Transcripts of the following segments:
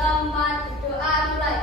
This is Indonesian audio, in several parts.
Tempat doa mulai.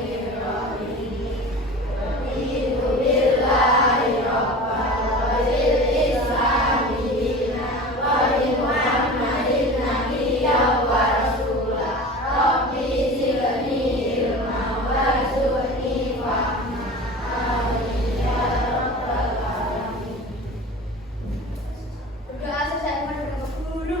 Berdoa selesai berdoa guru.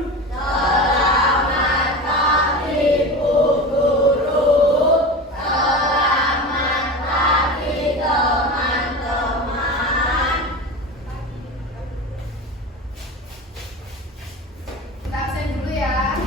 Kita absen dulu ya.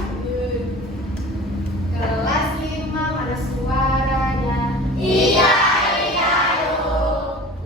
Kelas 5 mana suaranya? Iya, iya,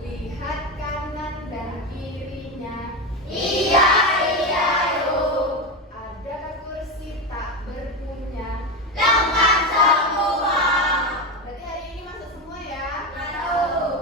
Lihat kanan dan kirinya. iya, iya, Adakah kursi tak berpunya? lengkap semua. Berarti hari ini masuk semua ya. Tahu.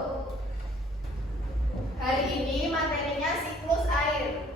Hari ini materinya siklus air.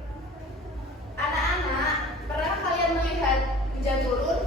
Anak-anak, pernah kalian melihat hujan turun?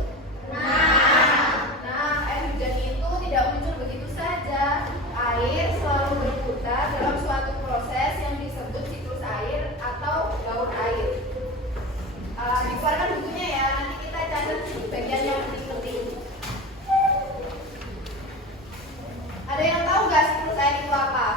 Nah, air hujan itu tidak muncul begitu saja. Air selalu berputar dalam suatu proses yang disebut siklus air atau gaur air. Dikeluarkan bukunya ya, nanti kita catat bagian yang penting-penting. Ada yang tahu nggak siklus air itu apa?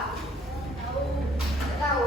Nggak tahu?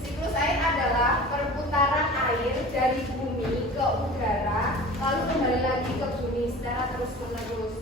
Siklus air adalah perputaran air dari bumi ke udara, lalu kembali lagi ke bumi secara terus-menerus.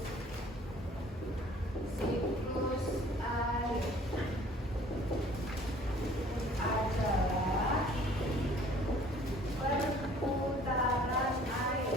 Siklus air adalah perputaran air dari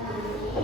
bumi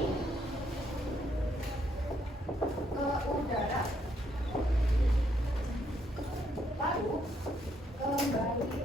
ke udara, lalu kembali lagi ke bumi secara terus-menerus.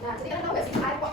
Nah, jadi kan tahu nggak sih air kok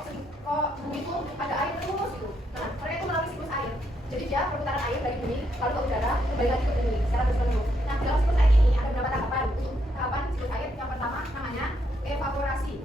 bumi itu ada air terus gitu. Nah, mereka itu melalui siklus air. Jadi dia perputaran air dari bumi lalu ke udara kembali lagi ke bumi secara terus-menerus. Nah, dalam siklus air ini ada beberapa tahapan. Untuk tahapan siklus air yang pertama namanya evaporasi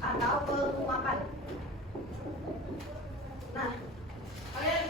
atau penguapan. Nah, kalian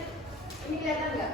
ini kelihatan nggak?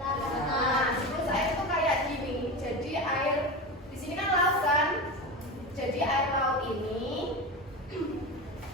Nah, siklus air itu kayak gini. Jadi air di sini kan laut kan? Jadi air laut ini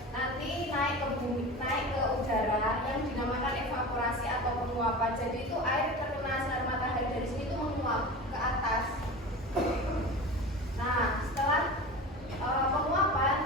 nanti naik ke bumi, naik ke udara yang dinamakan evaporasi atau penguapan. Jadi itu air terkena sinar matahari dari sini itu menguap ke atas. Nah, setelah penguapan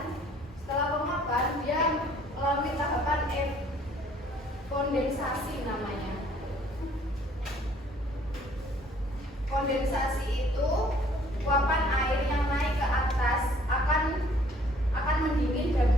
dia melalui tahapan kondensasi namanya. Kondensasi itu uapan air yang naik ke atas akan mendingin dan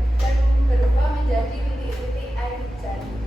berubah menjadi titik-titik air hujan.